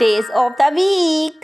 Days of the week.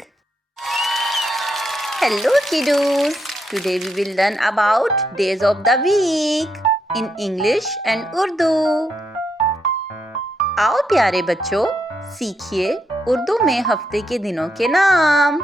Hello kiddos. Today we will learn about days of the week in English and Urdu. आओ प्यारे बच्चों, सीखिए उर्दू में हफ्ते के दिनों के नाम।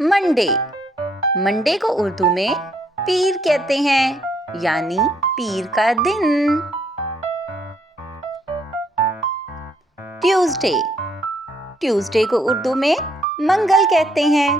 मंडे। मंडे को उर्दू में पीर कहते हैं, यानी पीर का दिन। ट्यूसडे। ट्यूसडे को उर्दू में मंगल कहते हैं,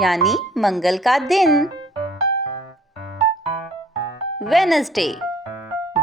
यानी मंगल का दिन। वेडनेसडे।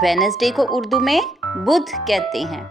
वेडनेसडे को उर्दू में बुध कहते हैं,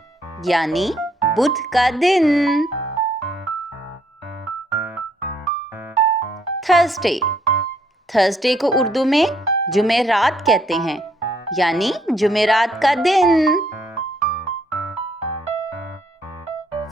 यानी बुध का दिन। थर्सडे। थर्सडे को उर्दू में जुमेरात कहते हैं, यानी जुमेरात का दिन।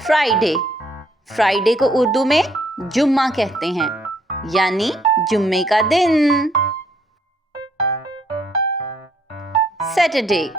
फ्राइडे। फ्राइडे को उर्दू में जुम्मा कहते हैं, यानी जुम्मे का दिन। सैटरडे।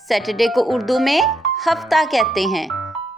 सैटरडे को उर्दू में हफ्ता कहते हैं,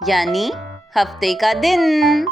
यानी हफ्ते का दिन।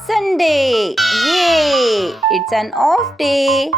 संडे। ये it's an of day.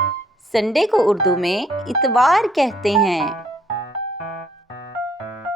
Sunday को उर्दू में इतवार कहते हैं।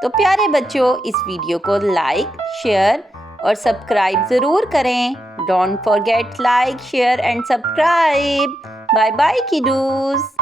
तो प्यारे बच्चों, इस वीडियो को लाइक, शेयर और सब्सक्राइब जरूर करें। Don't forget like, share and subscribe. Bye bye किडूस।